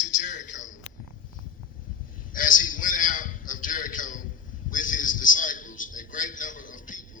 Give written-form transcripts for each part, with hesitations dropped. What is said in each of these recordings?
to Jericho, as he went out of Jericho with his disciples, a great number of people,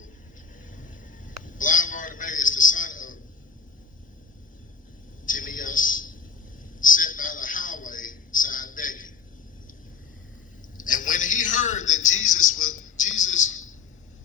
blind Bartimaeus, the son of Timaeus, sat by the highway side begging. And when he heard that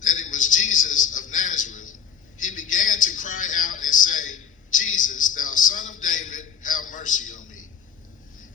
that it was Jesus of Nazareth, he began to cry out and say, Jesus, thou son of David, have mercy on me.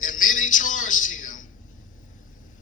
And many charged him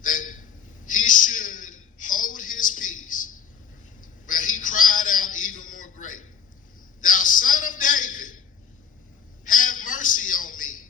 that he should hold his peace. But he cried out even more great, thou son of David, have mercy on me.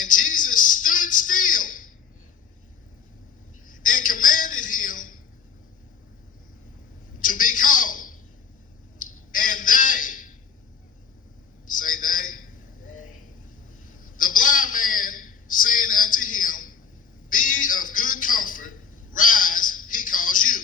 And Jesus stood still and commanded him to be called. And they, say they, the blind man saying unto him, be of good comfort, rise, he calls you.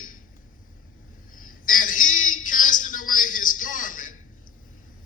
And he, casting away his garment,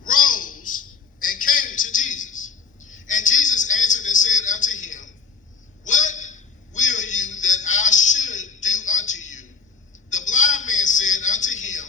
rose and came to Jesus. And Jesus answered and said unto him, what will you that I should do unto you? The blind man said unto him,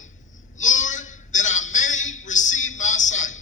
Lord, that I may receive my sight.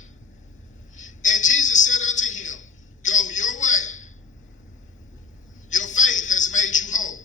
And Jesus said unto him, go your way. Your faith has made you whole.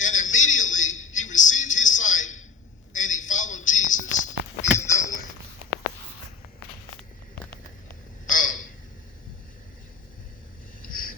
And immediately he received his sight, and he followed Jesus in the way.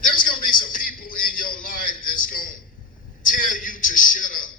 There's going to be some people in your life that's going to tell you to shut up.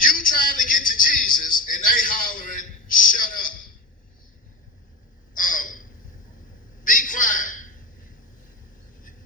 You trying to get to Jesus, and they hollering, shut up. Be quiet.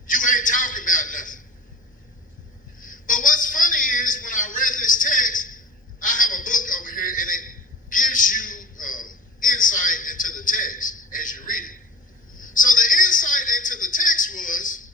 You ain't talking about nothing. But what's funny is when I read this text, I have a book over here, and it gives you insight into the text as you read it. So the insight into the text was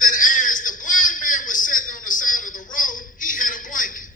that as the blind man was sitting on the side of the road, he had a blanket.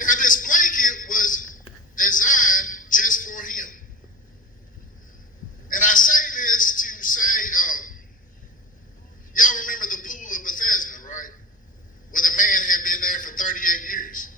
Now this blanket was designed just for him. And I say this to say, y'all remember the pool of Bethesda, right? Where the man had been there for 38 years.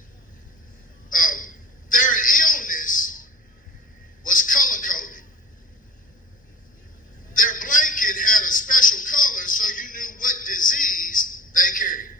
Their illness was color-coded. Their blanket had a special color so you knew what disease they carried.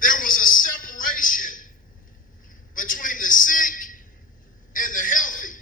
There was a separation between the sick and the healthy.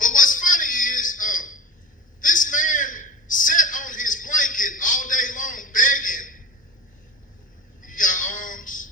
But what's funny is this man sat on his blanket all day long begging. You got arms?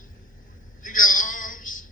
You got arms?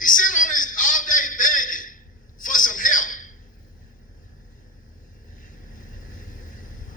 He sat on his all day begging for some help.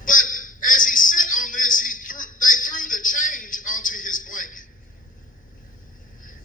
But as he sat on this, they threw the change onto his blanket.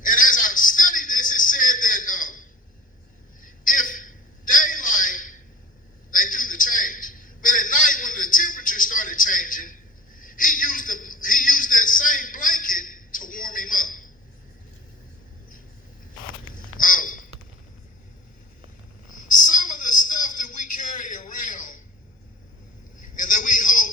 And as I studied this, it said that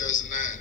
2009.